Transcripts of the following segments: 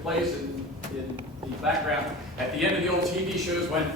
that plays in the background at the end of the old TV shows when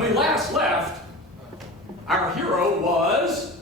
we last left, our hero was,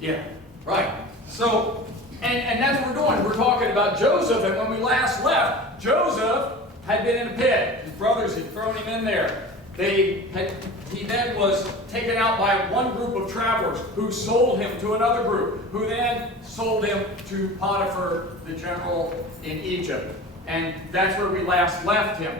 yeah, right. So, and that's what we're doing. We're talking about Joseph, and when we last left, Joseph had been in a pit. His brothers had thrown him in there. He then was taken out by one group of travelers who sold him to another group, who then sold him to Potiphar, the general in Egypt. And that's where we last left him.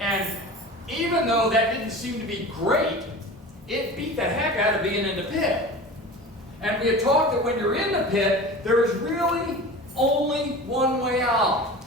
And even though that didn't seem to be great, it beat the heck out of being in the pit. And we had talked that when you're in the pit, there is really only one way out.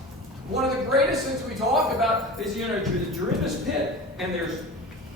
One of the greatest things we talked about is, you're in this pit, and there's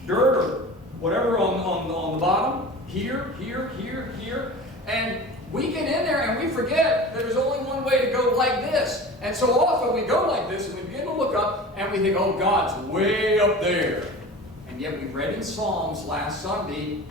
dirt or whatever on the bottom, here, and we get in there and we forget that there's only one way to go like this. And so often we go like this and we begin to look up and we think, oh, God's way up there. And yet we read in Psalms last Sunday,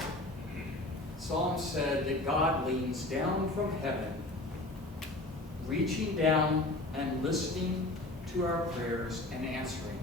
Psalms said that God leans down from heaven, reaching down and listening to our prayers and answering them.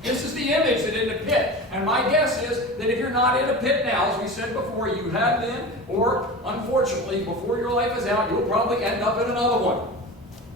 This is the image that in the pit. And my guess is that if you're not in a pit now, as we said before, you have been, or unfortunately, before your life is out, you'll probably end up in another one.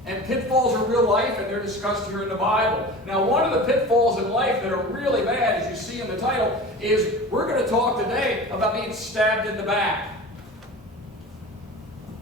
And pitfalls are real life, and they're discussed here in the Bible. Now, one of the pitfalls in life that are really bad, as you see in the title, is we're going to talk today about being stabbed in the back.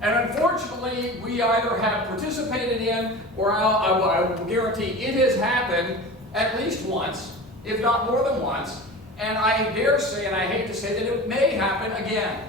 And unfortunately, we either have participated in, or I will guarantee it has happened at least once, if not more than once, and I dare say, and I hate to say, that it may happen again.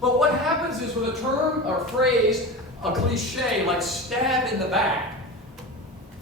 But what happens is, with a term or phrase, a cliche like stab in the back,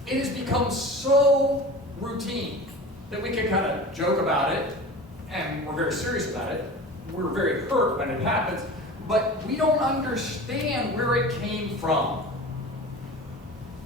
it has become so routine that we can kind of joke about it, and we're very serious about it. We're very hurt when it happens, but we don't understand where it came from.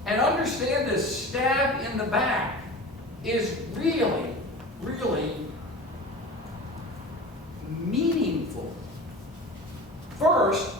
And understand this stab in the back is really, really meaningful. First,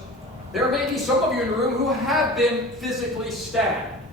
there may be some of you in the room who have been physically stabbed.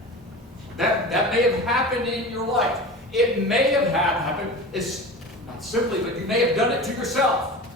That may have happened in your life. It may have happened, it's not simply, but you may have done it to yourself.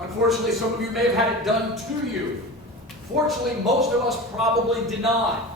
Unfortunately, some of you may have had it done to you. Fortunately, most of us probably did not.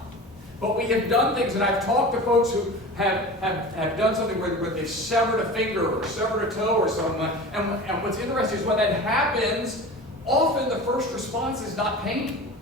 But we have done things, and I've talked to folks who have done something where they've severed a finger or severed a toe or something. And what's interesting is when that happens, often the first response is not pain.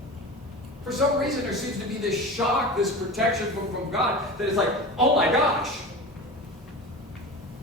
For some reason, there seems to be this shock, this protection from God, that it's like, oh my gosh.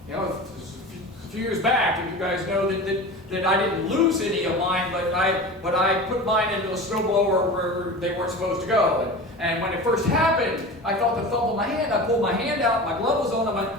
You know, a few years back, if you guys know that I didn't lose any of mine, but I put mine into a snowblower where they weren't supposed to go. And when it first happened, I felt the thump of my hand. I pulled my hand out, my glove was on, I went,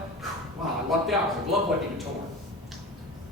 wow, I lucked out because the glove wasn't even torn.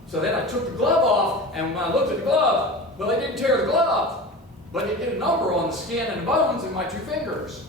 So then I took the glove off, and when I looked at the glove, well, it didn't tear the glove, but it did a number on the skin and the bones in my two fingers.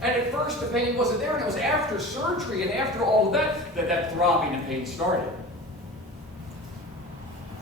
And at first the pain wasn't there, and it was after surgery and after all of that throbbing and pain started.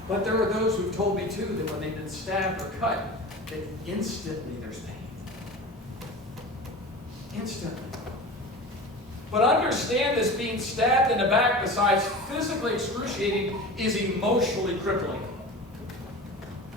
But there are those who've told me too that when they've been stabbed or cut, that instantly there's pain. Instantly. But understand this, being stabbed in the back, besides physically excruciating, is emotionally crippling.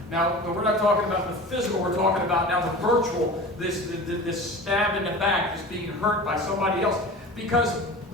Now, we're not talking about the physical, we're talking about now the virtual, this stab in the back, this being hurt by somebody else. Because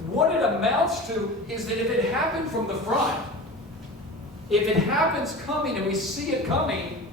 what it amounts to is that if it happened from the front, if it happens coming and we see it coming,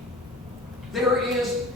there is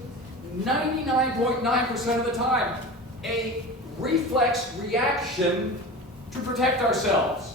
99.9% of the time a reflex reaction to protect ourselves.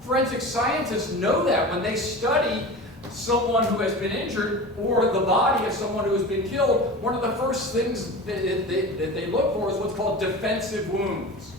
Forensic scientists know that when they study someone who has been injured or the body of someone who has been killed, one of the first things that they look for is what's called defensive wounds.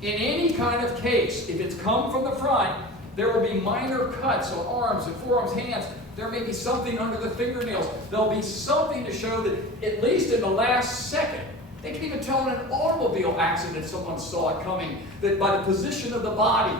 In any kind of case, if it's come from the front, there will be minor cuts on arms and forearms, hands. There may be something under the fingernails. There'll be something to show that, at least in the last second, they can even tell in an automobile accident someone saw it coming, that by the position of the body,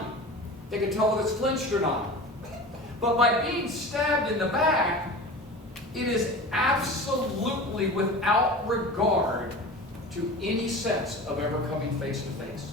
they can tell if it's flinched or not. But by being stabbed in the back, It is absolutely without regard to any sense of ever coming face to face.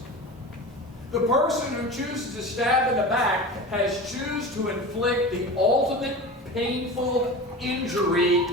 The person who chooses to stab in the back has chosen to inflict the ultimate painful injury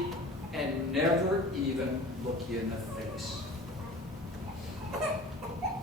and never even look you in the face.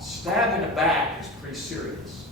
Stab in the back is pretty serious.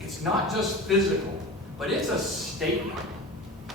It's not just physical, but it's a statement.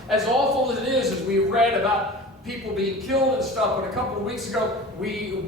As awful as it is, as we read about people being killed and stuff, but a couple of weeks ago we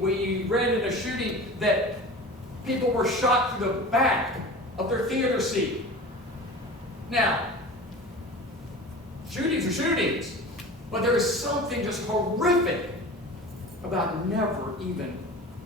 read in a shooting that people were shot through the back of their theater seat. Now, shootings are shootings, but there is something just horrific about never even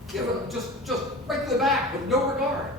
giving, just right to the back with no regard.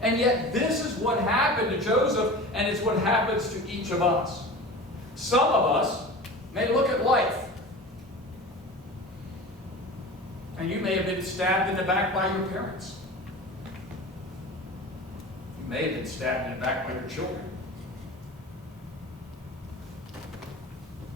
And yet this is what happened to Joseph, and it's what happens to each of us. Some of us may look at life, and you may have been stabbed in the back by your parents. You may have been stabbed in the back by your children.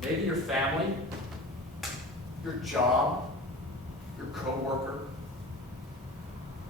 Maybe your family, your job, your coworker,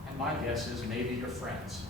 and my guess is maybe your friends.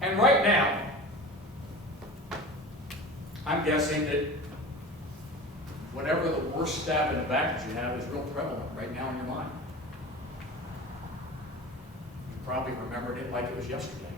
And right now, I'm guessing that whatever the worst stab in the back that you have is real prevalent right now in your mind. You probably remembered it like it was yesterday.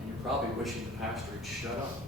And you're probably wishing the pastor had shut up.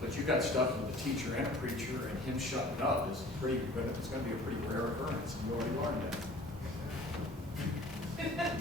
But you got stuff with a teacher and a preacher, and him shutting up is it's going to be a pretty rare occurrence, and you already learned that.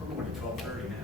We're going to 12:30 now.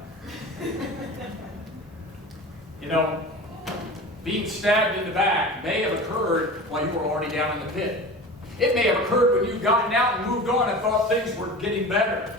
You know, being stabbed in the back may have occurred while you were already down in the pit. It may have occurred when you'd gotten out and moved on and thought things were getting better.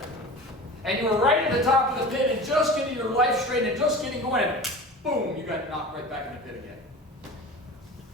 And you were right at the top of the pit and just getting your life straight and just getting going, and boom, you got knocked right back in the pit again.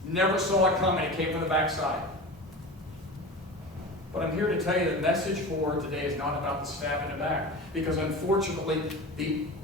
Never saw it coming. It came from the backside. But I'm here to tell you the message for today is not about the stab in the back. Because unfortunately,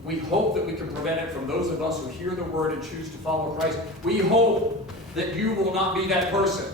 we hope that we can prevent it from those of us who hear the word and choose to follow Christ. We hope that you will not be that person.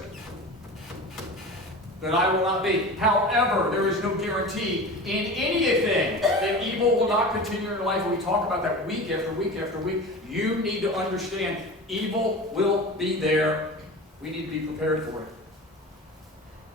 That I will not be. However, there is no guarantee in anything that evil will not continue in your life. We talk about that week after week after week. You need to understand evil will be there. We need to be prepared for it.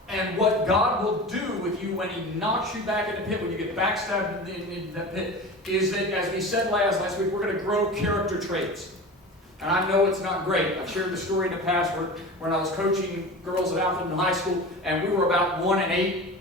And what God will do with you when He knocks you back in the pit, when you get backstabbed in that pit, is that, as we said last week, we're going to grow character traits. And I know it's not great. I've shared the story in the past when I was coaching girls at Alpha High School, and we were about 1 and 8.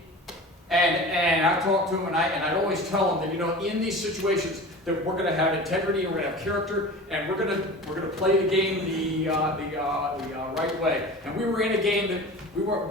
And I talked to them, and I'd always tell them that, you know, in these situations, that we're going to have integrity, and we're going to have character, and we're going to play the game the right way. And we were in a game that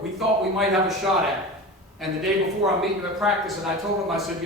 we thought we might have a shot at. And the day before, I'm meeting them at practice, and I told them, I said,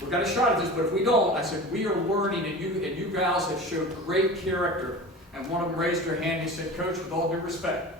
we've got a shot at this, but if we don't, I said, we are learning, and you guys have showed great character. And one of them raised their hand, and he said, Coach, with all due respect,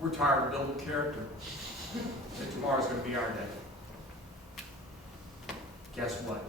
we're tired of building character. And tomorrow's going to be our day. Guess what?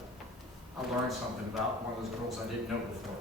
I learned something about one of those girls I didn't know before.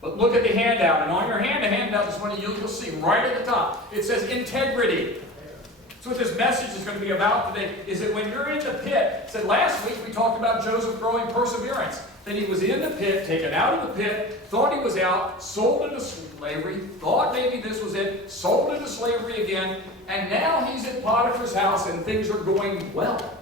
But look at the handout, and on your handout this morning, you'll see right at the top, it says integrity. So what this message is going to be about today is that when you're in the pit, said last week we talked about Joseph growing perseverance. That he was in the pit, taken out of the pit, thought he was out, sold into slavery, thought maybe this was it, sold into slavery again, and now he's at Potiphar's house and things are going well.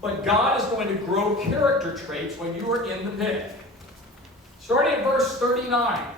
But God is going to grow character traits when you are in the pit. Starting at verse 39.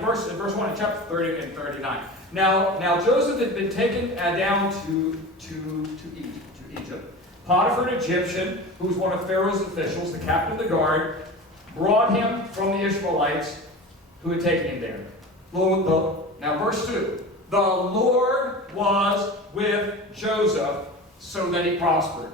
Verse 1 in chapter 30 and 39. Now Joseph had been taken down to Egypt. Potiphar, an Egyptian, who was one of Pharaoh's officials, the captain of the guard, brought him from the Ishmaelites who had taken him there. Now verse 2. The Lord was with Joseph so that he prospered.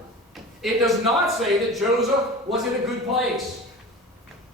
It does not say that Joseph was in a good place.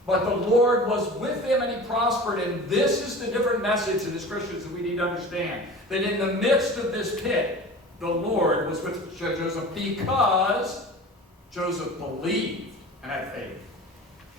But the Lord was with him and he prospered. And this is the different message that as Christians that we need to understand. That in the midst of this pit, the Lord was with Joseph because Joseph believed and had faith.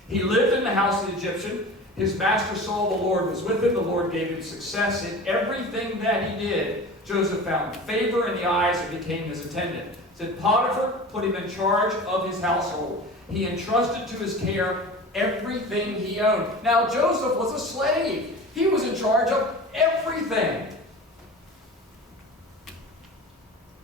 He lived in the house of the Egyptian. His master saw the Lord was with him. The Lord gave him success in everything that he did. Joseph found favor in the eyes and became his attendant. It said Potiphar put him in charge of his household. He entrusted to his care everything he owned. Now Joseph was a slave. He was in charge of everything.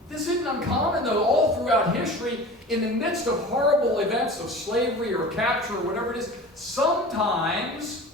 This isn't uncommon, though, all throughout history, in the midst of horrible events of slavery or capture or whatever it is, sometimes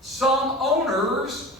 some owners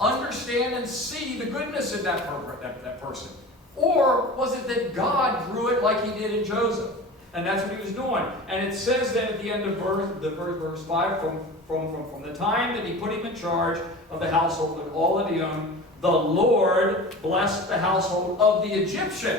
understand and see the goodness in that person. Or was it that God grew it like he did in Joseph? And that's what he was doing. And it says then at the end of verse 5, from the time that he put him in charge of the household and all that he owned, the Lord blessed the household of the Egyptian.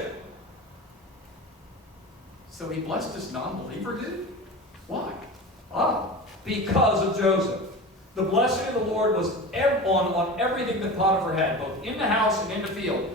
So he blessed this non-believer dude? Why? Because of Joseph. The blessing of the Lord was on everything that Potiphar had, both in the house and in the field.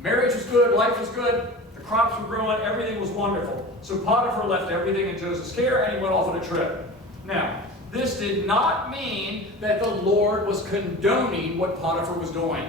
Marriage was good, life was good, the crops were growing, everything was wonderful. So Potiphar left everything in Joseph's care and he went off on a trip. Now, this did not mean that the Lord was condoning what Potiphar was doing.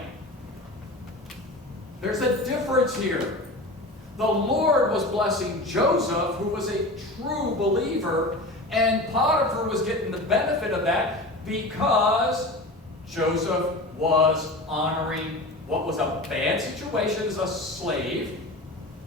There's a difference here. The Lord was blessing Joseph, who was a true believer, and Potiphar was getting the benefit of that because Joseph was honoring what was a bad situation as a slave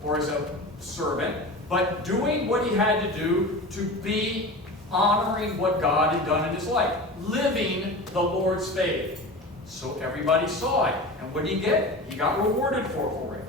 or as a servant, but doing what he had to do to be honoring what God had done in his life, living the Lord's faith. So everybody saw it. And what did he get? He got rewarded for it.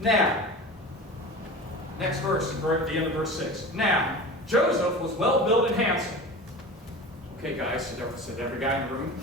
Now, next verse, at the end of verse 6. Now, Joseph was well built and handsome. Okay, guys, said every guy in the room.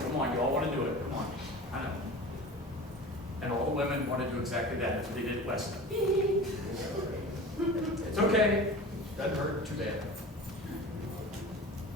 Come on, you all want to do it. Come on. I know. And all the women want to do exactly that. That's what they did last time. It's okay. Doesn't hurt too bad.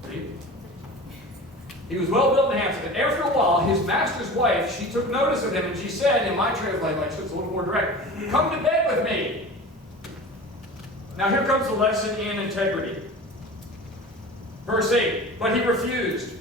See? He was well built and handsome. And after a while, his master's wife, she took notice of him, and she said, in my translation, like it's a little more direct, "Come to bed with me." Now here comes the lesson in integrity. Verse 8, but he refused.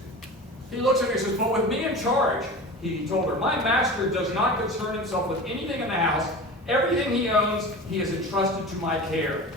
He looks at me and says, "But with me in charge," he told her, "my master does not concern himself with anything in the house. Everything he owns, he has entrusted to my care."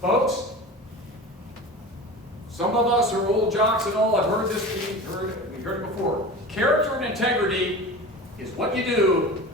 Folks, some of us are old jocks and all. I've heard this, we heard it before. Character and integrity is what you do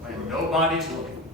when nobody's looking.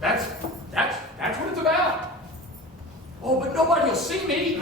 That's what it's about. Oh, but nobody will see me.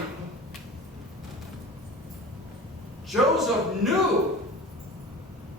Joseph knew.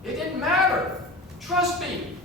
It didn't matter. Trust me.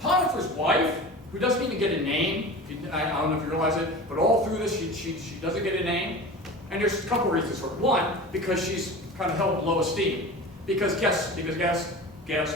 Potiphar's wife, who doesn't even get a name, I don't know if you realize it, but all through this, she doesn't get a name. And there's a couple reasons for it. One, because she's kind of held in low esteem. Because guess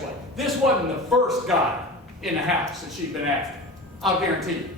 what? This wasn't the first guy in the house that she'd been after. I'll guarantee you.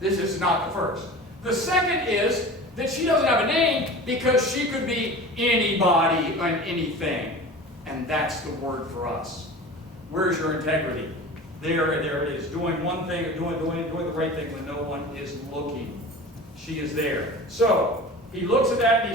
This is not the first. The second is that she doesn't have a name because she could be anybody and anything. And that's the word for us. Where's your integrity? There it is. Doing one thing, doing the right thing when no one is looking. She is there. So he looks at that and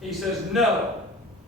he says, no,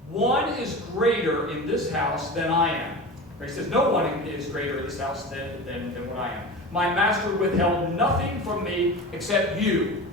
one is greater in this house than I am. Or he says, no one is greater in this house than what I am. My master withheld nothing from me except you,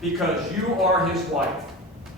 because you are his wife.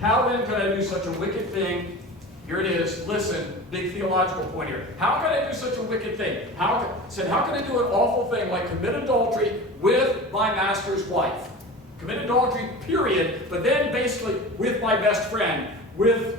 How then could I do such a wicked thing? Here it is. Listen, big theological point here. How could I do such a wicked thing? How could I do an awful thing like commit adultery with my master's wife? Commit adultery, period. But then basically with my best friend, with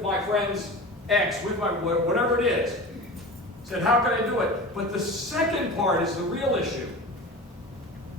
my friend's ex, with my whatever it is. Said, how could I do it? But the second part is the real issue.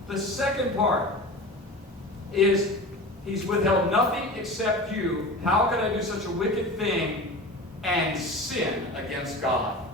The second part is he's withheld nothing except you. How could I do such a wicked thing and sin against God?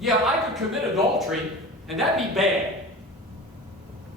Yeah, I could commit adultery, and that'd be bad.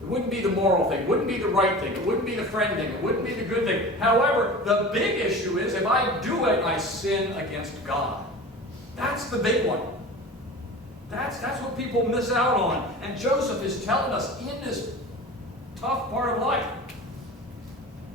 It wouldn't be the moral thing. It wouldn't be the right thing. It wouldn't be the friend thing. It wouldn't be the good thing. However, the big issue is if I do it, I sin against God. That's the big one. That's what people miss out on. And Joseph is telling us in this tough part of life.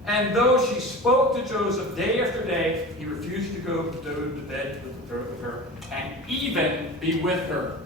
And though she spoke to Joseph day after day, he refused to go to bed with her and even be with her.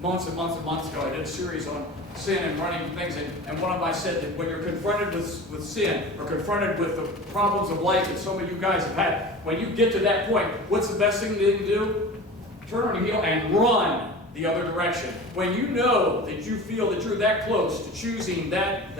Months and months and months ago, I did a series on sin and running things, and one of them I said that when you're confronted with sin or confronted with the problems of life that some of you guys have had, when you get to that point, what's the best thing to do? Turn on your heel and run the other direction. When you know that you feel that you're that close to choosing that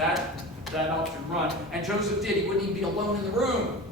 option, run. And Joseph did. He wouldn't even be alone in the room.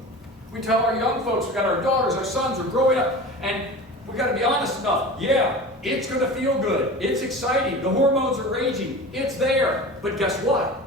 We tell our young folks, we got our daughters, our sons are growing up, and we got to be honest enough. Yeah, it's going to feel good. It's exciting. The hormones are raging. It's there. But guess what?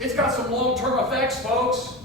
It's got some long-term effects, folks.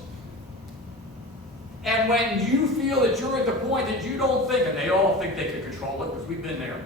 And when you feel that you're at the point that you don't think, and they all think they can control it because we've been there,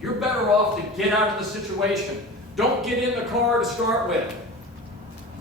you're better off to get out of the situation. Don't get in the car to start with.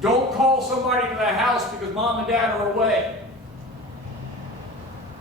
Don't call somebody to the house because mom and dad are away.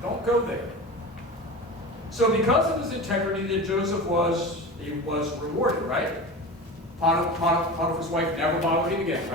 Don't go there. So because of his integrity that Joseph was rewarded, right? Potiphar's wife never bothered him again,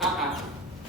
right?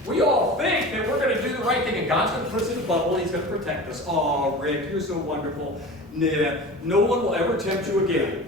We all think that we're going to do the right thing and God's going to put us in a bubble and he's going to protect us. Oh, Rick, you're so wonderful. Nah, no one will ever tempt you again.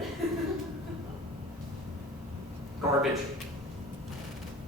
Garbage.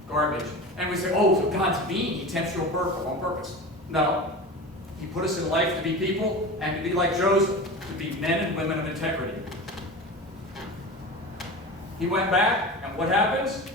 Garbage. And we say, oh, so God's mean. He tempts you on purpose. No. He put us in life to be people and to be like Joseph, to be men and women of integrity. He went back, and what happens?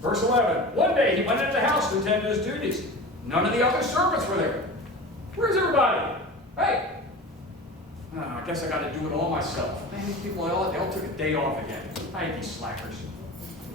Verse 11. One day he went into the house to attend to his duties. None of the other servants were there. Where's everybody? Hey. Oh, I guess I got to do it all myself. Man, these people, they all took a day off again. I hate these slackers.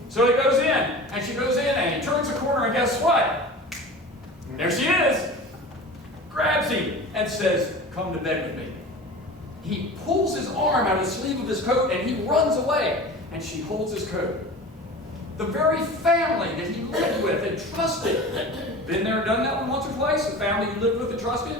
So he goes in, and she goes in, and he turns the corner, and guess what? There she is. Grabs him and says, come to bed with me. He pulls his arm out of the sleeve of his coat, and he runs away. And she holds his coat. The very family that he lived with and trusted. Been there, done that one once or twice? The family you lived with and trusted?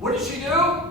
What did she do?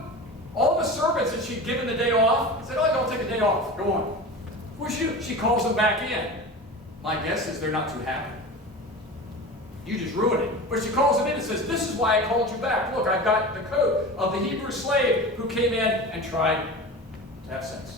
All the servants that she'd given the day off said, oh, don't take a day off. Go on. Where's you? She calls them back in. My guess is they're not too happy. You just ruined it. But she calls them in and says, this is why I called you back. Look, I've got the coat of the Hebrew slave who came in and tried to have sex.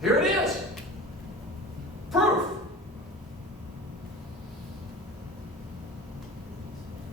Here it is. Proof.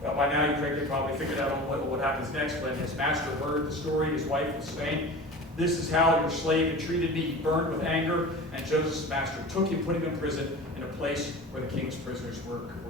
Well, by now you probably figured out what happens next. When his master heard the story, his wife was slain. This is how your slave had treated me. He burned with anger, and Joseph's master took him, put him in prison in a place where the king's prisoners were confined.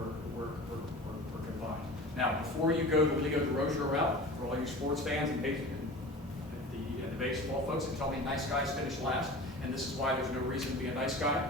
Now, before you go the Rozier route, for all you sports fans and the baseball folks that tell me nice guys finish last, and this is why there's no reason to be a nice guy.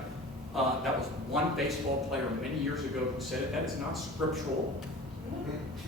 That was one baseball player many years ago who said it. That is not scriptural.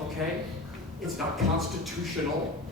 Okay? It's not constitutional.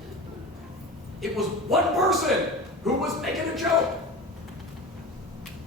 It was one person who was making a joke.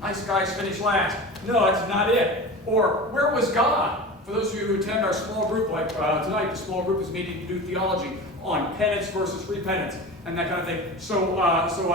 Nice guys finish last. No, that's not it. Or, where was God? For those of you who attend our small group, like tonight, the small group is meeting to do theology on penance versus repentance and that kind of thing. So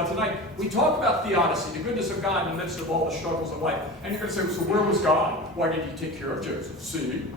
tonight, we talk about theodicy, the goodness of God in the midst of all the struggles of life. And you're going to say, so where was God? Why did he take care of Joseph? See?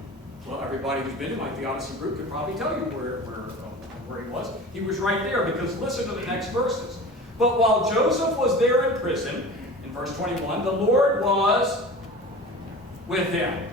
Well, everybody who's been in my theodicy group can probably tell you where he was. He was right there, because listen to the next verses. But while Joseph was there in prison, in verse 21, the Lord was with him.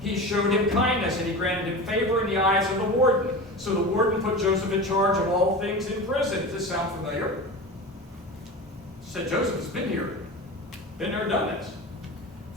He showed him kindness, and he granted him favor in the eyes of the warden. So the warden put Joseph in charge of all things in prison. Does this sound familiar? He said, Joseph has been here. Been there, done this.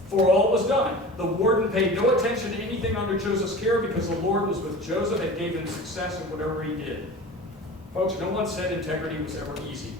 For all was done. The warden paid no attention to anything under Joseph's care, because the Lord was with Joseph and gave him success in whatever he did. Folks, no one said integrity was ever easy.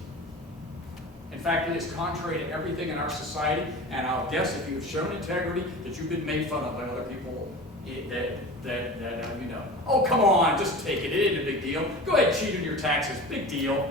In fact, it is contrary to everything in our society, and I'll guess if you've shown integrity that you've been made fun of by other people that you know. Oh, come on, just take it. It ain't a big deal. Go ahead and cheat on your taxes. Big deal.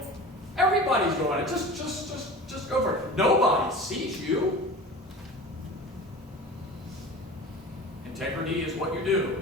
Everybody's doing it. Just Just go for it. Nobody sees you. Integrity is what you do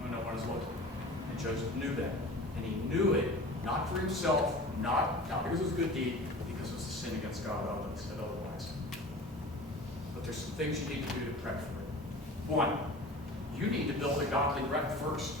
when no one is looking. And Joseph knew that. And he knew it, not for himself, not because it was a good deed, because it was a sin against God, said otherwise. But there's some things you need to do to prep for it. One, you need to build a godly rep first.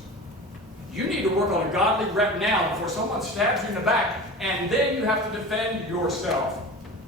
You need to work on a godly rep now before someone stabs you in the back, and then you have to defend yourself.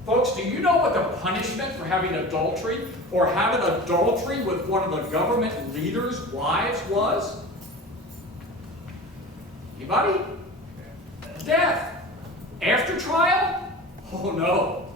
Folks, do you know what the punishment for having adultery or having adultery with one of the government leaders' wives was? Anybody? Death. After trial? Oh no.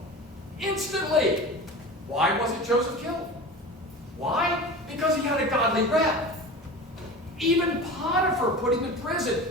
Instantly. Why wasn't Joseph killed? Why? Because he had a godly rep. Even Potiphar put him in prison.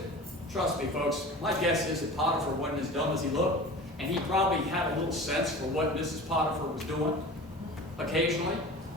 Trust me, folks, my guess is that Potiphar wasn't as dumb as he looked. And he probably had a little sense for what Mrs. Potiphar was doing occasionally.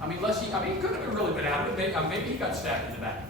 He could have been really been out of it. Maybe he got stabbed in the back.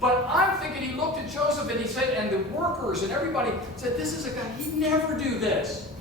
But I'm thinking he looked at Joseph and he said, and the workers and everybody said, this is a guy, he'd never do this.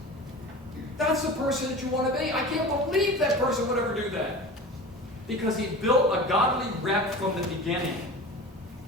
That's the person that you want to be. I can't believe that person would ever do that. Because he built a godly rep from the beginning.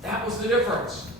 That was the difference.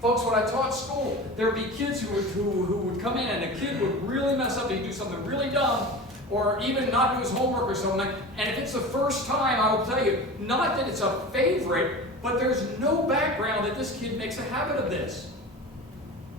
Folks, when I taught school, there would be kids who would come in and a kid would really mess up, he'd do something really dumb, or even not do his homework or something. And if it's the first time, I will tell you, not that it's a favorite, but there's no background that this kid makes a habit of this.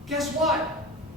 Guess what?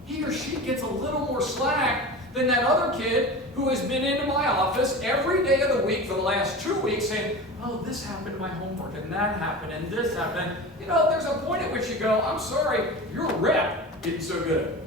He or she gets a little more slack than that other kid who has been into my office every day of the week for the last 2 weeks saying, oh, this happened in my homework, and that happened, and this happened. You know, there's a point at which you go, I'm sorry, your rep isn't so good.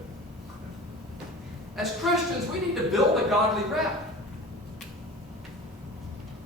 As Christians, we need to build a godly rep.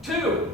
2,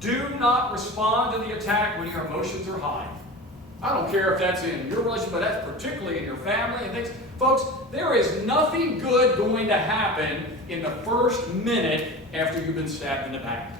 do not respond to the attack when your emotions are high. I don't care if that's in your relationship, but that's particularly in your family and things. Folks, there is nothing good going to happen in the first minute after you've been stabbed in the back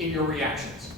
in your reactions.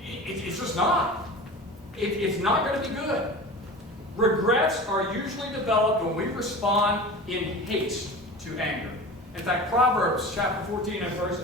It's just not. It's not going to be good. Regrets are usually developed when we respond in haste to anger. In fact, Proverbs chapter 14 and verse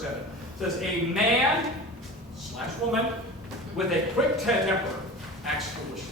7 says, a man / woman with a quick temper acts foolishly.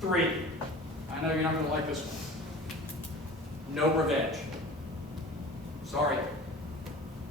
3, I know you're not going to like this one. No revenge. Sorry.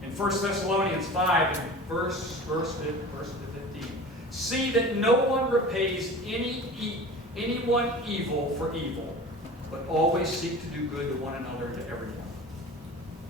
In 1 Thessalonians 5, in verse 15, see that no one repays anyone evil for evil, but always seek to do good to one another and to everyone.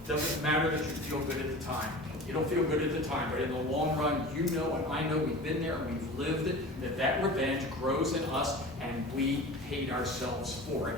It doesn't matter that you feel good at the time. You don't feel good at the time, but in the long run, you know and I know we've been there and we've lived it, that revenge grows in us and we hate ourselves for it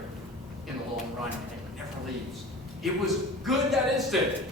in the long run, and it never leaves. It was good that instant.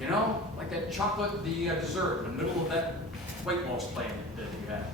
You know, like that chocolate, the dessert in the middle of that weight loss plan that you had.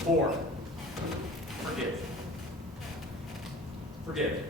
4, forgive. Forgive.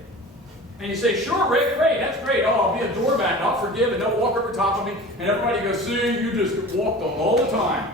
And you say, sure, Rick, great, that's great. Oh, I'll be a doormat and I'll forgive and they'll walk over top of me. And everybody goes, see, you just walked them all the time.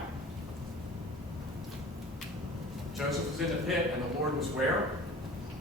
Joseph was in the pit and the Lord was where?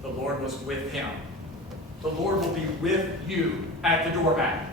The Lord was with him. The Lord will be with you at the doormat.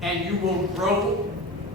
And you will grow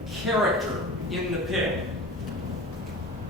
character in the pit.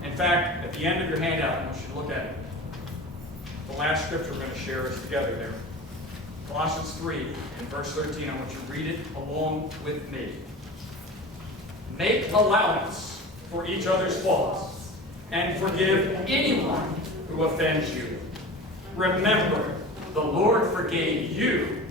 In fact, at the end of your handout, I want you to look at it. The last scripture we're going to share is together there. Colossians 3, in verse 13. I want you to read it along with me. Make allowance for each other's faults and forgive anyone who offends you. Remember, the Lord forgave you.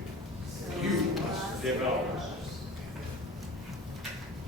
You must forgive others.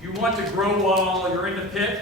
You want to grow while you're in the pit?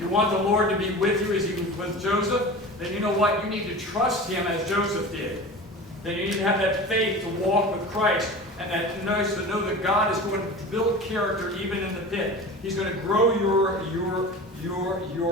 You want the Lord to be with you as he was with Joseph? Then you know what? You need to trust him as Joseph did. Then you need to have that faith to walk with Christ and that to know that God is going to build character even in the pit. He's going to grow your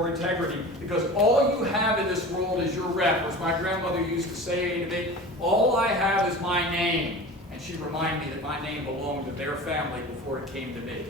integrity, because all you have in this world is your rep. As my grandmother used to say to me, all I have is my name. And she reminded me that my name belonged to their family before it came to me.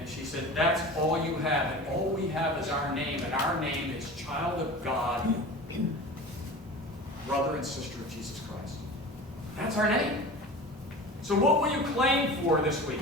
And she said, that's all you have, and all we have is our name, and our name is child of God, brother and sister of Jesus Christ. That's our name. So what will you claim for this week?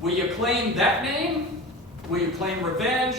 Will you claim that name? Will you claim revenge?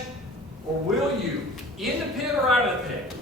Or will you, in the pit or out of the pit,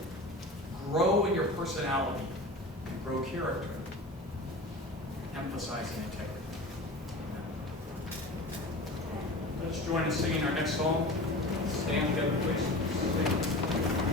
grow in your personality and grow character, emphasizing integrity? Let's join in singing our next song. Stand together, please. Sing.